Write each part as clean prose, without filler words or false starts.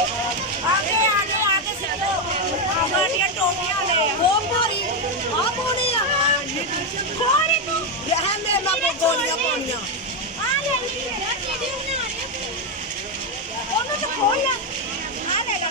आगे सीखो हमारी टोपियां ले वो भारी आ पानी आ खोल तू यह मेरे ना गोलियां पानियां आ ले मेरा टीडी बना रहे ਉਹਨੂੰ ਤਾਂ ਖੋਲ ਲੈ ਆ ਲੈ ਲੈ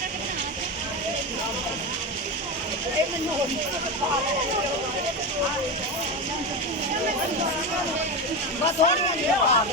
ਇਹ ਮੈਨੂੰ ਹੋਰ ਬਸ ਹੋਰ ਨਹੀਂ ਆ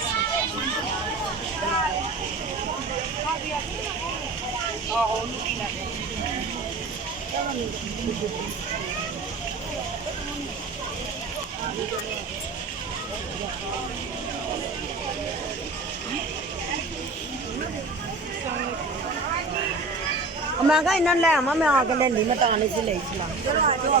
मैं कहा इन्होंने ले आवा मैं आके लेनी मैं ताने से ले चला चलो आ जाओ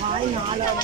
हाँ ना लो